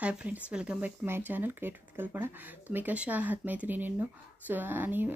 High friends, welcome back to my channel create with Kalpana. तुम्ही कशा आहात मैत्रिणींनो? आणि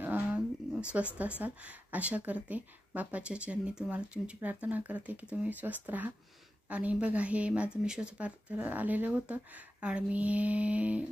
स्वस्त असाल आशा करते। बापाच्या चरणी तुम्हाला तुमची प्रार्थना करते की तुम्ही स्वस्त राहा। आणि बघा, हे माझं मिशोचं पार्सल आलेलं होतं आणि मी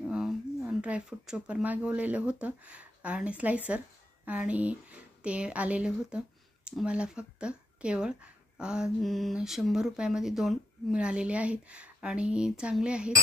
ड्रायफ्रूट चॉपर मागवलेलं होतं आणि स्लायसर, आणि ते आलेलं होतं मला फक्त केवळ 100 रुपयामध्ये 2 मिळालेले आहेत आणि चांगले आहेत।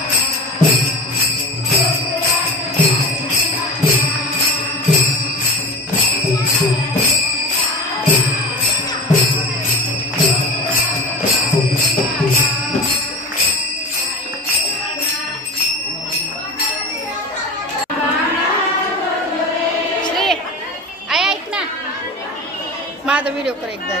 माझा व्हिडिओ कर एकदा,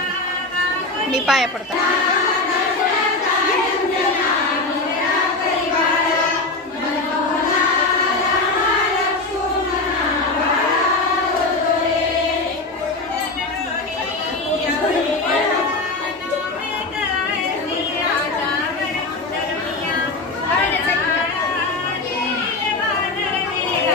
मी पाया पडता।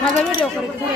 माझा व्हिडिओ करायचा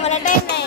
मला टाइम नाही।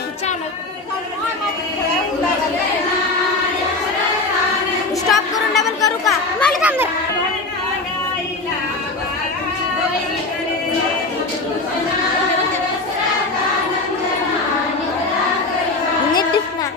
स्टॉप करून डबल करू का? नीट दिसना।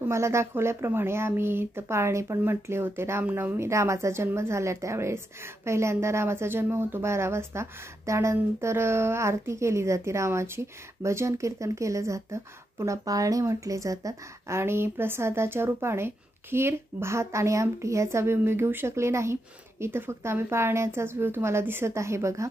तुम्हाला दाखवल्याप्रमाणे आम्ही इथं पाळणे पण म्हटले होते। रामनवमी, रामाचा जन्म झाला त्यावेळेस पहिल्यांदा रामाचा जन्म होतो 12 वाजता। त्यानंतर आरती केली जाते रामाची, भजन कीर्तन केलं जातं, पुन्हा पाळणे म्हटले जातात आणि प्रसादाच्या रूपाने खीर, भात आणि आमटी याचा व्ह्यू मी घेऊ शकले नाही। इथं फक्त आम्ही पाळण्याचाच व्ह्यू तुम्हाला दिसत आहे बघा।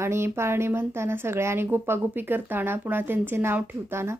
आणि पाळणे म्हणताना सगळे आणि गोपागोपी करताना, पुन्हा त्यांचे नाव ठेवताना,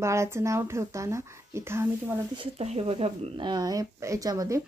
बाळाचं नाव ठेवताना इथं आम्ही तुम्हाला दिसत आहे बघा। याच्यामध्ये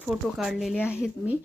फोटो काढलेले आहेत मी।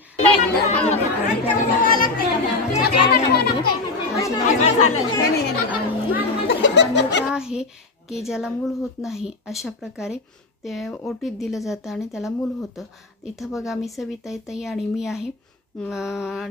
आहे की ज्याला मूल होत नाही अशा प्रकारे ते ओटीत दिलं जातं आणि त्याला मूल होतं। इथं बघा, मी सविता ताई आणि मी आहे।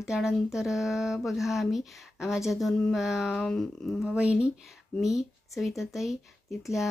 त्यानंतर बघा, आम्ही माझ्या 2 वहिनी, मी, सविता ताई, तिथल्या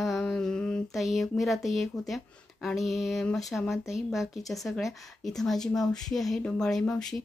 ताई एक, मीरा ताई एक होत्या आणि श्यामा ताई, बाकीच्या सगळ्या। इथं माझी मावशी आहे, डोंबाळे मावशी,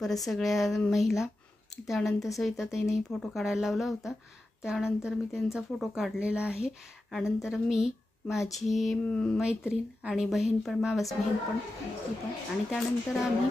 परत सगळ्या महिला। त्यानंतर सविता ताईने फोटो काढायला लावला होता, त्यानंतर मी त्यांचा फोटो काढलेला आहे। आणि मी, माझी मैत्रीण आणि बहीण पण, मावस बहीण पण, ती पण। आणि त्यानंतर आम्ही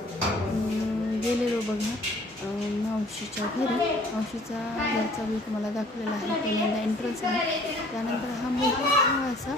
गेलेलो बघा मावशीच्या घरी। मावशीचा घरचा व्ह्यू तुम्हाला दाखवलेला आहे। पहिल्यांदा एंट्रन्स आहे, त्यानंतर हा मोठा असा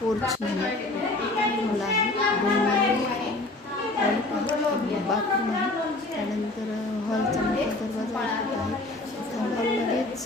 पोर्च ठेवला आहे, 2 बाथरूम आहे। त्यानंतर हॉलचा मोठा दरवाजा आहे।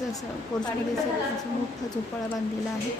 असं पोर्चमध्ये असं मोठा झोपाळा बांधलेला आहे,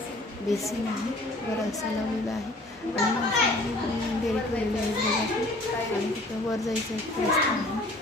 बेसिन आहे, बराचसा लावलेला आहे आणि मावशीने बेल ठेवलेली आहे बघा. आणि तिथं वर जायचं एक रस्ता आहे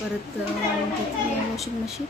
परत तिथे वॉशिंग मशीन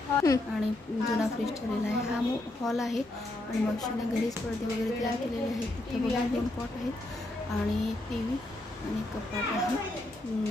आणि जुना फ्रीज ठेवलेला आहे. हा हॉल आहे आणि मावशीने घरीच पडदे वगैरे तयार केलेले आहेत. तिथं बघा 2 कॉट आहेत आणि एक TV आणि एक कपाट आहे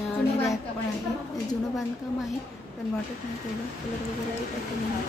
आणि रॅक पण आहे. जुनं बांधकाम आहे पण वाटत नाही तेवढं, कलर वगैरे टाकले नाही.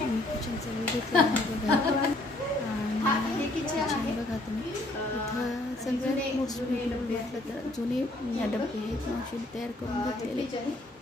आणि किचनचा व्ह्यू घेतला आहे बघा. आणि किचन बघा तुम्ही, इथं सगळ्यात मोस्ट ब्युटिफुल म्हटलं तर जुने डबे आहेत मावशीने तयार करून घेतलेले.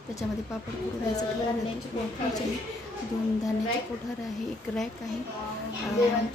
त्याच्यामध्ये पापड करून राहायचं ठेवलेलं, 2 धान्याचे कोठार आहे, एक रॅक आहे.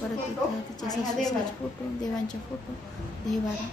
परत इथं तिचे सासूचे फोटो, देवांचे फोटो, देवारा,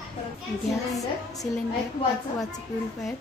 गॅस सिलेंडर, ॲक्वाचं प्युरिफायर.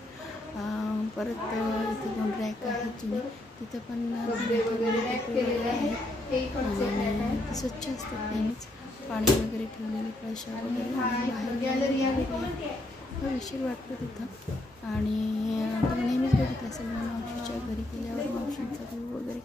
परत इथे 2 रॅक आहेत जुने, तिथं पण ठेवलेले आहेत आणि स्वच्छ असतात नेहमीच. पाणी वगैरे ठेवलेले, कळशा वगैरे हवेशीर वाटतं तिथं. आणि तुम्ही नेहमीच बघितलं असेल मावशीच्या घरी गेल्यावर मावशींचा व्ह्यू वगैरे,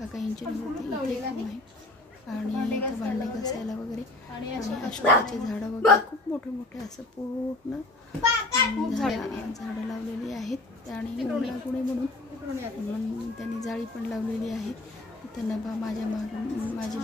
काका यांच्यावरती इथे एक रूम आहे. आणि इथं भांडे घासायला वगैरे आणि अशोकाचे झाडं वगैरे खूप मोठे मोठे असं पूर्ण झाडं लावलेली आहेत. आणि गुणे म्हणून त्यांनी जाळी पण लावलेली आहे. तिथं नभा माझी भाची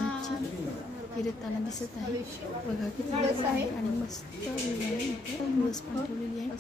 फिरताना दिसत आहे बघा, किती आहे आणि मस्त दिवस पण ठेवलेली आहे.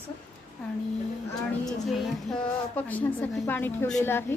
आणि पक्ष्यांसाठी पाणी ठेवलेलं आहे,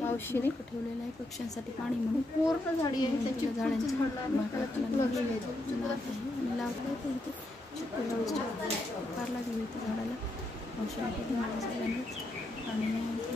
मावशीने ठेवलेलं आहे पक्ष्यांसाठी पाणी म्हणून. पूर्ण झाडी आहे त्याची, झाडांची आणि लावता येते इथे फार लागली होती झाडाला मावशीने सगळ्यांनीच. आणि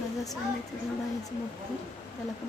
माझं सोन्याचं झाड आहे मोठं, त्याला पण